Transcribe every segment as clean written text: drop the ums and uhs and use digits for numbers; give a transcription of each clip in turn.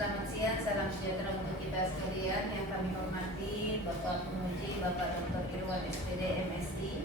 Selamat siang, salam sejahtera untuk kita sekalian. Yang kami hormati Bapak Penguji, Bapak Dr. Irwan SPD MSI.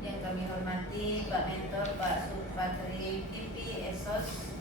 Yang kami hormati Pak Mentor, Pak Supatri PP Esos.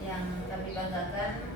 Yang kami banggakan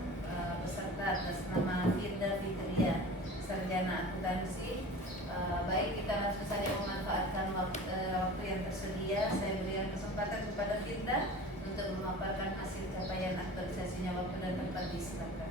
peserta atas nama Firda Fitria, Sarjana Akuntansi. Baik, kita langsung saja memanfaatkan waktu yang tersedia. Saya berikan kesempatan kepada Firda untuk memaparkan hasil capaian aktualisasinya waktu dan tempat. Disilakan.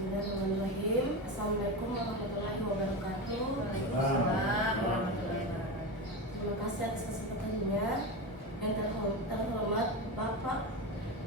Bismillahirrahmanirrahim. Assalamualaikum warahmatullahi wabarakatuh. Waalaikumsalam warahmatullahi wabarakatuh. Terima kasih atas kesempatannya. Yang terhormat Bapak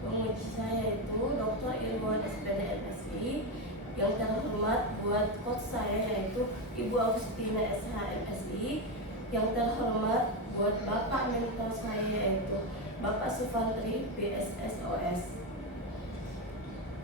penguji saya itu Dr. Irwan SPD MSI. Yang terhormat buat coach saya yaitu Ibu Agustina SH MSI. Yang terhormat buat Bapak mentor saya yaitu Bapak Supantri PSSOS.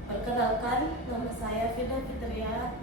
Perkenalkan, nama saya Firda Fitria,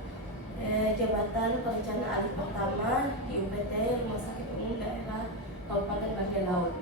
jabatan perencana alih pertama di UPT Rumah Sakit Umum Daerah Kabupaten Banggai Laut.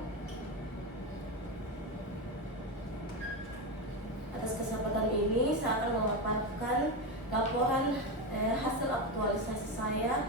Atas kesempatan ini saya akan memaparkan laporan hasil aktualisasi saya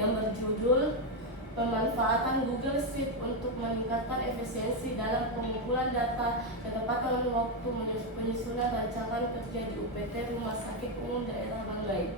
yang berjudul pemanfaatan Google Sheet untuk meningkatkan efisiensi dalam pengumpulan data, ketepatan waktu penyusunan rancangan kerja di UPT Rumah Sakit Umum Daerah Banggai.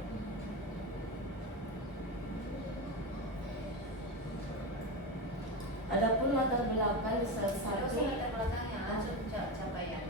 Adapun latar belakang di salah satu Latar belakangnya langsung capaian.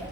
Ya.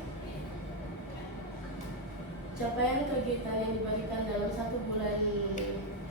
capaian kegiatan yang diberikan dalam 1 bulan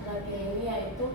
terakhir ini yaitu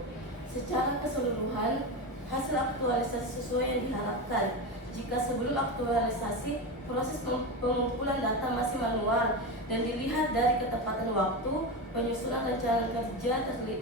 secara keseluruhan hasil aktualisasi sesuai yang diharapkan. Jika sebelum aktualisasi proses pengumpulan data masih manual dan dilihat dari ketepatan waktu, penyusunan rencana kerja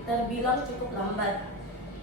terbilang cukup lambat.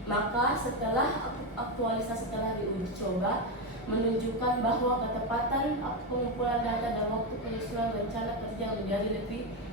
Maka setelah aktualisasi telah diuji coba menunjukkan bahwa ketepatan pengumpulan data dan waktu penyusunan rencana kerja menjadi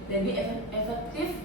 lebih efektif.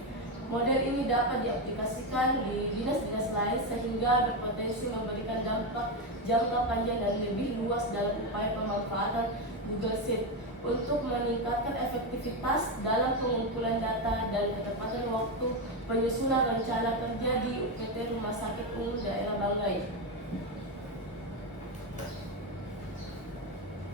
Model ini dapat diaplikasikan di dinas-dinas lain sehingga berpotensi memberikan dampak jangka panjang dan lebih luas dalam upaya pemanfaatan Google Sheet untuk meningkatkan efektivitas dalam pengumpulan data dan ketepatan waktu penyusunan rencana kerja di UPT Rumah Sakit Umum Daerah Banggai.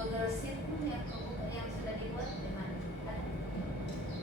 Google Sheet yang sudah dibuat di mana?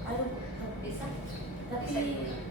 Aduh, Bisa? tapi Bisa dibuat.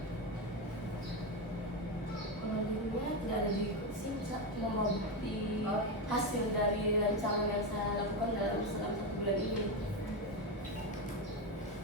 kalau dirinya tidak ada di sini, cuma mau bukti Oh. hasil dari rancangan yang saya lakukan dalam selama 1 bulan ini.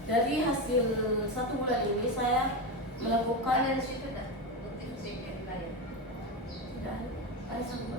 Dari hasil 1 bulan ini saya melakukan Ada di situ tak? Bukti fisik kalian. tidak ada sama,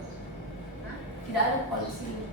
Hah? tidak ada polisi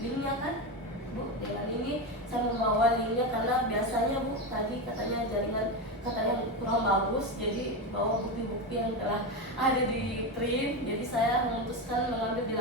linknya kan Bu, dengan ini saya membawa linknya karena biasanya Bu tadi katanya jaringan katanya kurang bagus, jadi bawa bukti-bukti yang telah ada di print. Jadi saya memutuskan mengambil di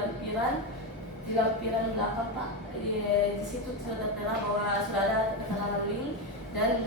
lampiran belakang Pak. Di situ sudah tertera bahwa sudah ada keterangan link dan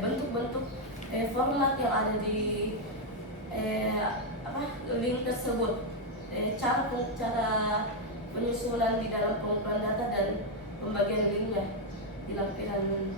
bentuk-bentuk format yang ada di link tersebut. Cara penyusunan di dalam pengumpulan data dan pembagian linknya di lampiran. Oke.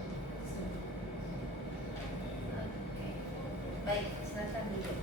Baik, silakan duduk.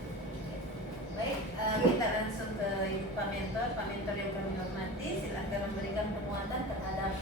Baik, kita langsung ke Ibu Pak Mentor. Pak Mentor yang kami hormati, silakan memberikan penguatan terhadap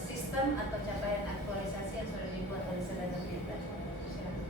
sistem atau capaian aktualisasi yang sudah dibuat oleh saudara kita. Silakan.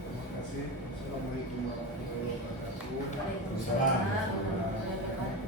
Terima kasih. Assalamualaikum warahmatullahi wabarakatuh. Waalaikumsalam warahmatullahi wabarakatuh.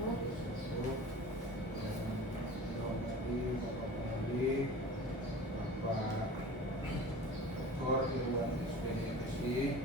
Bapak Dr. Irwan SPD MSI,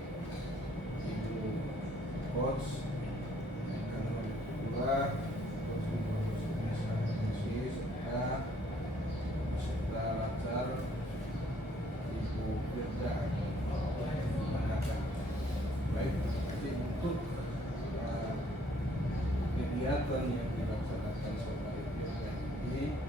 Ibu Coach, yang kami kedua, Coach Ibu Agustina MSI, serta peserta lancar Ibu Firda Manaka. Baik, terima kasih untuk kegiatan yang dilaksanakan selama ini.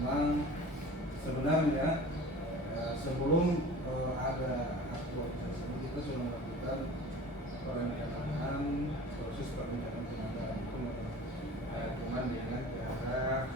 Memang sebenarnya sebelum ada aktualisasi kita sudah melakukan perencanaan, proses perencanaan penganggaran itu cuma dengan cara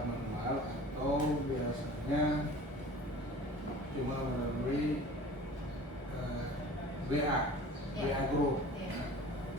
manual atau biasanya cuma melalui WA group.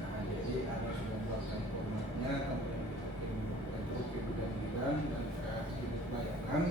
Nah, jadi ada sudah buatkan formatnya, kemudian kita kirim ke grup ke bidang-bidang dan ke unit pelayanan.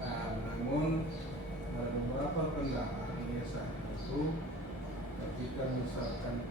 Nah, namun ada beberapa kendala saat itu ketika misalkan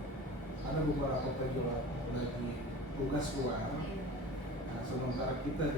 ada beberapa pejabat lagi tugas luar. Nah, sementara kita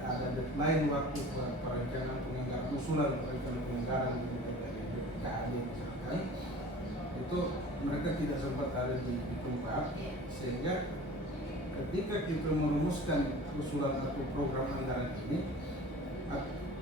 ada deadline waktu perencanaan penganggaran, usulan perencanaan penganggaran dari BPKAD misalkan, itu mereka tidak sempat ada di tempat, sehingga ketika kita merumuskan usulan atau program anggaran ini,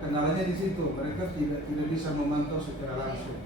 kendalanya di situ, mereka tidak bisa memantau secara langsung.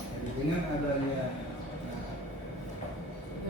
Jadi dengan adanya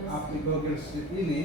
aplikasi Google Sheet ini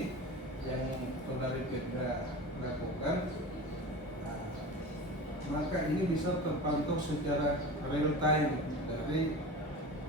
yang saudari Pedra lakukan, maka ini bisa terpantau secara real time dari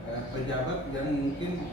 pejabat yang mungkin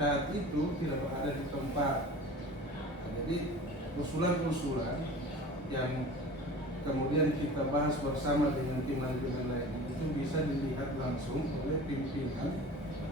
saat itu tidak berada di tempat. Nah, jadi usulan-usulan yang kemudian kita bahas bersama dengan tim-tim lain itu bisa dilihat langsung oleh pimpinan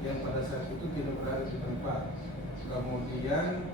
yang pada saat itu tidak berada di tempat. Kemudian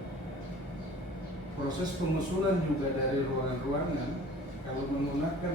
proses pengusulan juga dari ruangan-ruangan, kalau menggunakan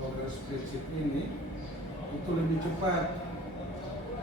Google Spreadsheet ini itu lebih cepat.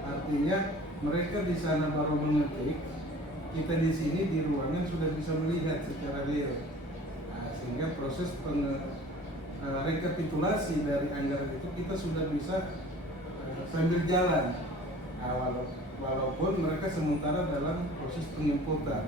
Artinya mereka di sana baru mengetik, kita di sini di ruangan sudah bisa melihat secara real. Nah, sehingga proses rekapitulasi dari anggaran itu kita sudah bisa sambil jalan. Nah, walaupun mereka sementara dalam proses penginputan.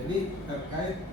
Jadi terkait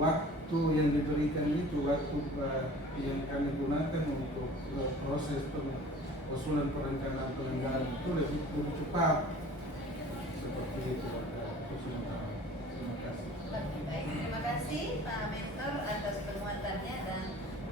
waktu yang diberikan itu, waktu yang kami gunakan untuk proses usulan perencanaan penganggaran itu lebih cepat. Seperti itu. Terima kasih. Baik, terima kasih Pak Mentor atas penguatannya, dan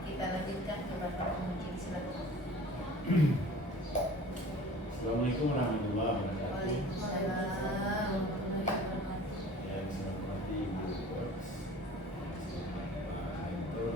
kita lanjutkan ke Bapak Penguji. Silakan. Assalamualaikum warahmatullahi wabarakatuh. Waalaikumsalam. Yang saya hormati Ibu Coach, Pak Mentor,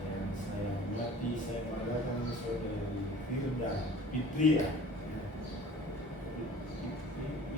yang saya hormati, saya banggakan saudari Firda Fitria.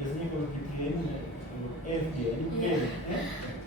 Biasanya kalau Fitria ini F dia, ini P.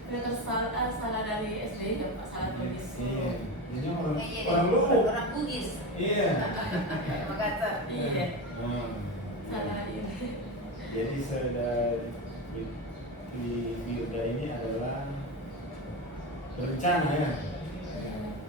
Kita salah dari SD dan Pak salah tulis. Iya. Ini orang Kayaknya Luwu. orang Bugis. Iya. Makassar. Iya. Salah ini. Jadi saudari Firda ini adalah perencana ya.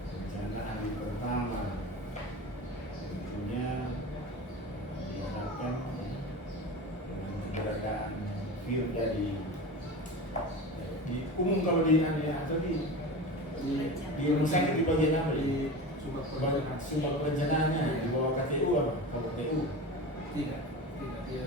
Rencana hari pertama. Tentunya diharapkan dengan keberadaan Firda di umum, kalau di atau di rumah sakit di bagian apa Di Sumpah perencanaannya di bawah KTU apa? KTU? Tidak, dia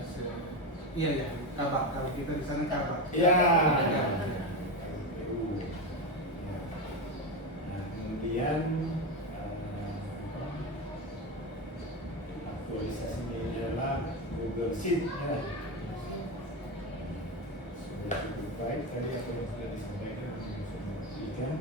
iya ya, kabak. Kalau kita di sana kabak. Iya. Ya. KTU. Ya. Nah, kemudian aktualisasinya ini adalah Google Sheet ya. Sudah cukup baik tadi apa yang sudah disampaikan, sudah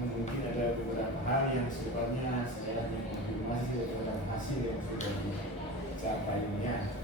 mungkin ada beberapa hal yang sifatnya saya hanya konfirmasi terhadap hasil yang sudah dicapai ini ya.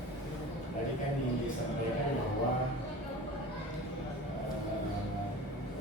Tadi kan disampaikan bahwa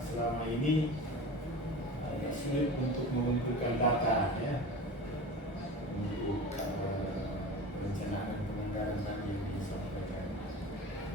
selama ini agak sulit untuk mengumpulkan data ya untuk perencanaan penganggaran tadi yang disampaikan.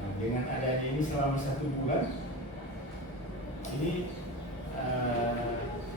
Nah, dengan adanya ini selama 1 bulan ini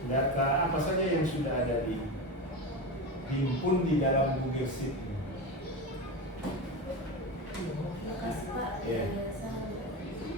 data apa saja yang sudah ada dihimpun di dalam Google Sheet? Terima kasih Pak. Iya. Saya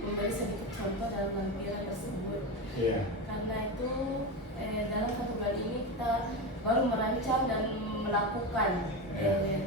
memberi sedikit contoh dalam lampiran tersebut. Iya. Karena itu dalam 1 bulan ini kita baru merancang dan melakukan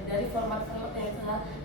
dari format-format yang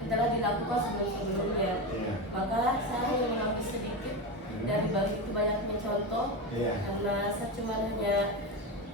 telah dilakukan sebelum-sebelumnya. Iya. Maka saya hanya mengambil sedikit dari begitu banyaknya contoh, karena saya cuma hanya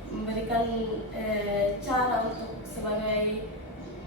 memberikan cara untuk sebagai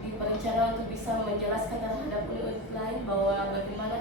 di perencanaan untuk bisa menjelaskan terhadap unit-unit lain bahwa bagaimana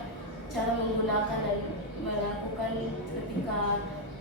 cara menggunakan dan melakukan ketika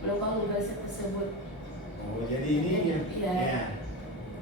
melakukan Google Sheet tersebut. Oh, jadi ini Iya. ya.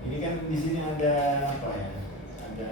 Ini kan di sini ada apa ya? Ada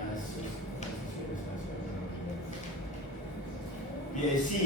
PSC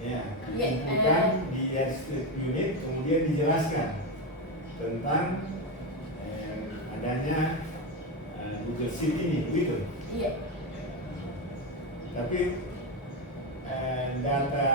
ya. Iya, Bukan di setiap unit kemudian dijelaskan tentang adanya Google Sheet ini, begitu. Iya. Tapi data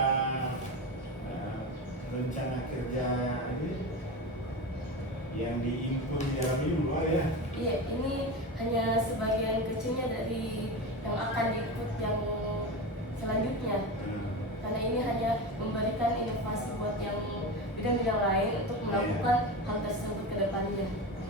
rencana kerja ini yang diinput di dalam ini belum ada ya? Iya, ini hanya sebagian kecilnya dari yang akan diikut yang selanjutnya. Karena ini hanya memberikan inovasi buat yang bidang-bidang lain untuk melakukan hal tersebut ke depannya.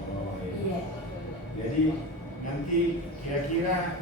Oh, iya. Iya. Jadi nanti kira-kira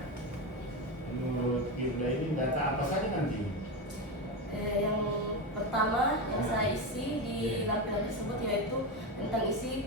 menurut Firda ini data apa saja nanti? Yang pertama yang saya isi di lampiran tersebut yaitu tentang isi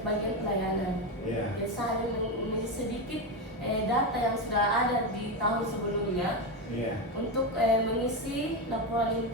bagian pelayanan. Iya. Jadi saya hanya mengisi sedikit data yang sudah ada di tahun sebelumnya Iya. untuk mengisi laporan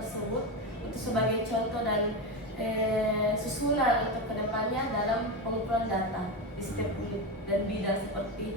tersebut untuk sebagai contoh dan susunan untuk kedepannya dalam pengumpulan data di setiap unit dan bidang seperti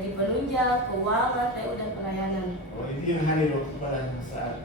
di penunjang, keuangan, TU dan pelayanan. Oh, itu yang hadir waktu pada saat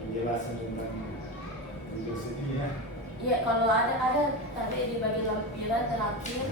penjelasan tentang Google Sheet ini ya? Iya, kalau ada tadi di bagian lampiran terakhir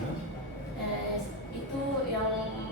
itu yang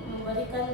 memberikan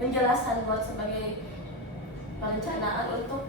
penjelasan buat sebagai perencanaan untuk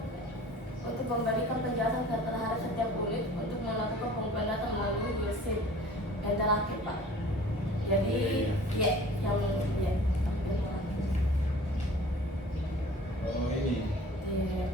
memberikan penjelasan terhadap setiap unit untuk melakukan pengumpulan data melalui Google Sheet yang terakhir, Pak. Jadi ya yang ya. Oh, ini. Iya.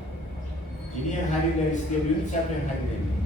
Ini yang hadir dari setiap unit, siapa yang hadir ini?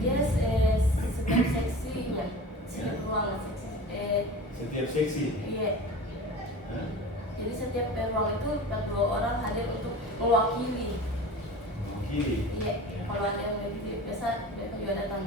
Dia setiap seksinya, setiap ruangan seksi. Setiap seksi. Iya. Hah? Jadi setiap ruang itu 42 orang hadir untuk mewakili. Mewakili. Iya. Kalau ada yang lebih biasa, mereka juga datang.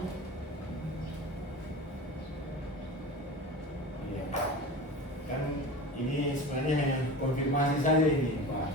Iya. Kan ini sebenarnya hanya konfirmasi saja ini, Pak.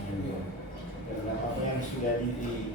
Terhadap apa yang sudah dilakukan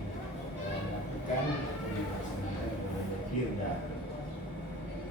atau dilaksanakan oleh Firda.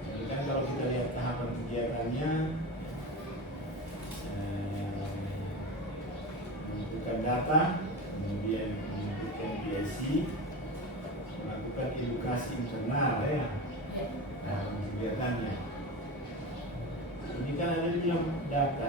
Ini kan kalau kita lihat tahapan kegiatannya, menentukan data, kemudian menentukan PSC, melakukan edukasi internal ya dalam kegiatannya. Ini kan ada di dalam data.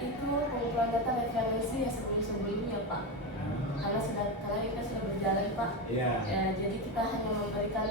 Itu pengumpulan data referensi yang sebelum-sebelumnya, Pak. Karena ini kan sudah berjalan, Pak. Iya. Jadi kita hanya memberikan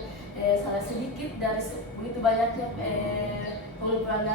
salah sedikit dari begitu banyaknya pengumpulan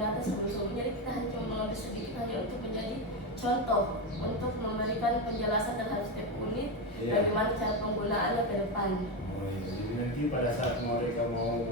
data sebelum-sebelumnya. Jadi kita hanya mengambil sedikit hanya untuk menjadi contoh untuk memberikan penjelasan terhadap setiap unit, bagaimana cara penggunaannya ke depan. Oh, iya. Jadi nanti pada saat mereka mau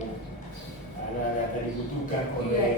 ada data dibutuhkan oleh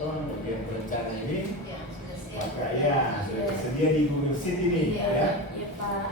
bagian perencana ini, Ya, sudah siap. maka ya sudah tersedia di Google Sheet ini ya. Iya, Pak.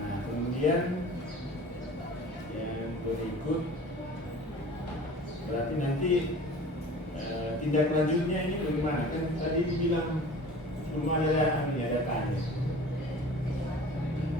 Nah, kemudian yang berikut berarti nanti tindak lanjutnya ini bagaimana? Kan tadi dibilang belum ada datanya.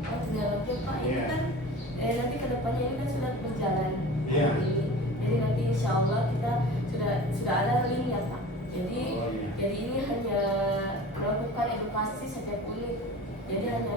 Oh, tidak oke, Pak. Ini Iya. kan nanti ke depannya ini kan sudah berjalan. Iya. Jadi nanti insya Allah kita sudah ada linknya, Pak. Jadi Oh, iya. jadi ini hanya melakukan edukasi setiap unit. Jadi hanya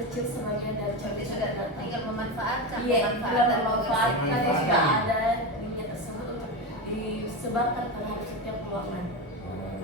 kecil sebagian dari Berarti contoh sudah data. tinggal memanfaatkan. Iya, tinggal memanfaatkan yang sudah Memanfaatkan. ada linknya tersebut untuk disebarkan terhadap setiap ruangan.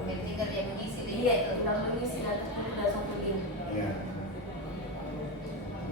Jadi tinggal dia mengisi link Iya, itu. tinggal mengisi data itu dari satu link. Ya.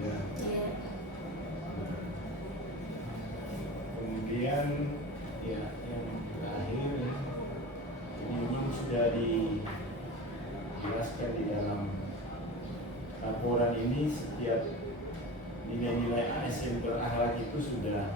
Ya. Iya. Kemudian ya yang terakhir ini memang sudah dijelaskan di dalam laporan ini setiap nilai-nilai ASN berakhlak itu sudah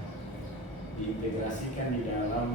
diintegrasikan di dalam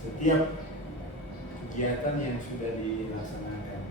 setiap kegiatan yang sudah dilaksanakan.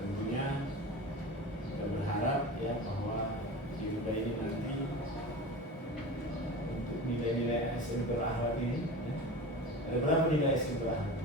Tentunya kita berharap ya bahwa di Garuda ini nanti untuk nilai-nilai ASN berakhlak ini, ya. Ada berapa nilai ASN berakhlak?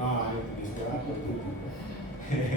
Nah, itu di sekolah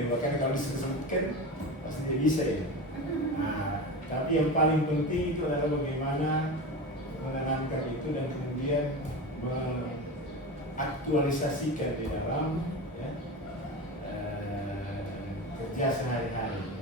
bahkan kalau disebutkan pasti dia bisa ya. Nah, tapi yang paling penting itu adalah bagaimana menanamkan itu dan kemudian mengaktualisasikan di dalam ya, kerja sehari-hari.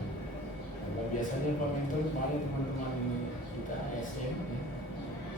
Karena biasanya Pak Mentor kemarin teman-teman kita ASN ya,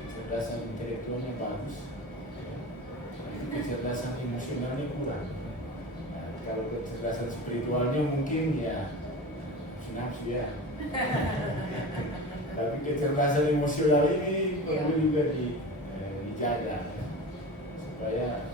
kecerdasan intelektualnya bagus, ya. Nah, itu kecerdasan emosionalnya kurang. Nah, kalau kecerdasan spiritualnya mungkin ya nafsu ya. Tapi kecerdasan emosional ini perlu juga dijaga ya, supaya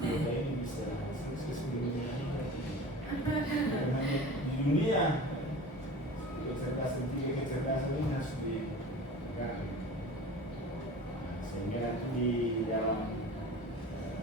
kita ini bisa sukses di dunia ini. Karena di dunia kecerdasan ini harus dipegang. Sehingga nanti di dalam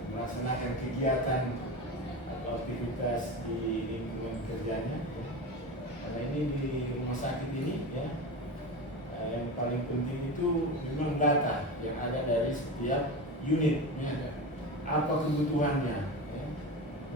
melaksanakan kegiatan atau aktivitas di lingkungan kerjanya, karena ini di rumah sakit ini ya, yang paling penting itu memang data yang ada dari setiap unit ya. Apa kebutuhannya ya.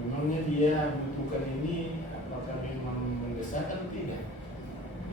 Memangnya dia butuhkan ini apakah memang mendesak atau tidak.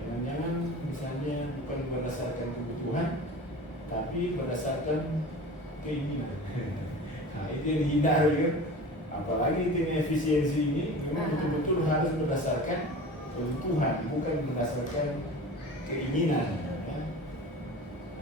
Jangan-jangan misalnya bukan berdasarkan kebutuhan tapi berdasarkan keinginan. Nah, itu yang dihindari kan. Apalagi tim efisiensi ini memang betul-betul harus berdasarkan kebutuhan, bukan berdasarkan keinginan. Ya.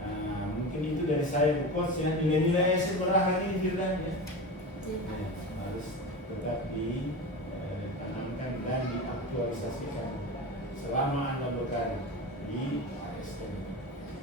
Nah, mungkin itu dari saya Coach ya, nilai-nilai seberapa ini Firdan ya. Nah, harus tetap ditanamkan dan diaktualisasikan selama Anda bekerja di ASN.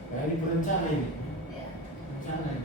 Nah, ini berencana ini. Ya. Rencana ini.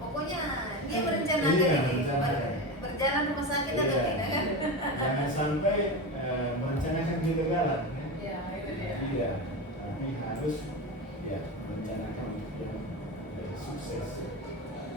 Pokoknya dia berencanakan Iya, ini berencanakan. berjalan rumah sakit atau Iya. tidak kan? Jangan sampai merencanakan kegagalan. Ya, itu dia. Iya, tapi harus ya merencanakan untuk yang sukses.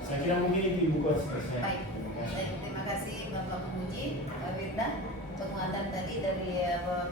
Saya kira mungkin itu Ibu Coach saya. Baik. Terima kasih. Baik, terima kasih Bapak Pemuji, Pak Firdan. Penguatan tadi dari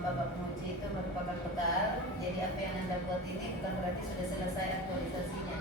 Bapak Pemuji itu merupakan bekal. Jadi apa yang Anda buat ini bukan berarti sudah selesai aktualisasinya.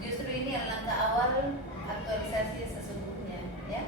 Justru ini langkah awal aktualisasi sesungguhnya, ya.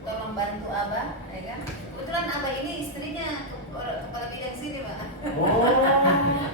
Tolong bantu Abah, ya kan? Kebetulan Abah ini istrinya kepala bidang sini, Pak. Oh,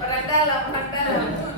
Orang dalam.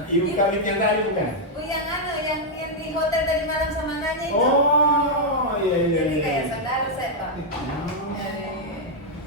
Ibu kami yang tadi bukan? Bu yang di hotel tadi malam sama nanya itu. Oh, iya. Jadi kayak saudara saya, Pak.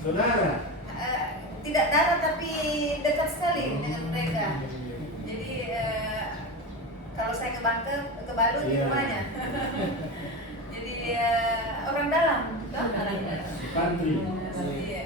Saudara. Tidak darah tapi dekat sekali dengan mereka. Jadi kalau saya ke Bangka, ke Balu di Iya. rumahnya. Jadi orang dalam, toh? Orang dalam. Pantri. Iya.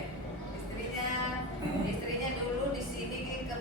Istrinya dulu di sini ke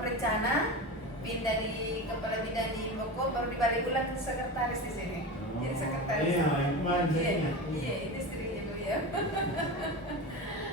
perencana, pindah di kepala bidang di Boko, baru dibalik ulang ke sekretaris di sini. Jadi sekretaris. Iya, itu aja. Iya, itu istrinya Bu ya.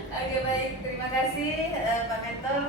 Oke baik, terima kasih Pak Mentor.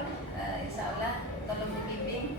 Insya Allah tolong membimbing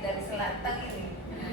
dari selatan ini,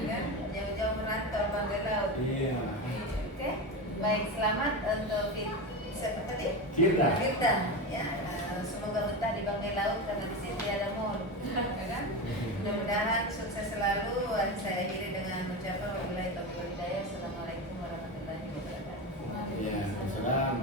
kan? Jauh-jauh merantau Bangga Laut. Iya. Oke, baik selamat untuk siapa tadi? Firdan. Ya. Semoga betah di Bangga Laut karena di sini ada mall, ya kan? Mudah-mudahan sukses selalu. Saya akhiri dengan mengucapkan wabillahi taufiq wal hidayah. Assalamualaikum warahmatullahi wabarakatuh. Iya, salam.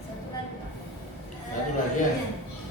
Satu lagi, Pak. Satu lagi ya.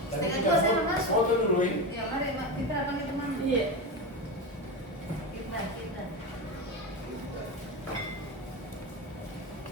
Tapi Setengah kita dua saya mau masuk. foto dulu ya. Ya mari Mak, kita panggil teman. Iya. Kita.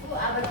Bu, abad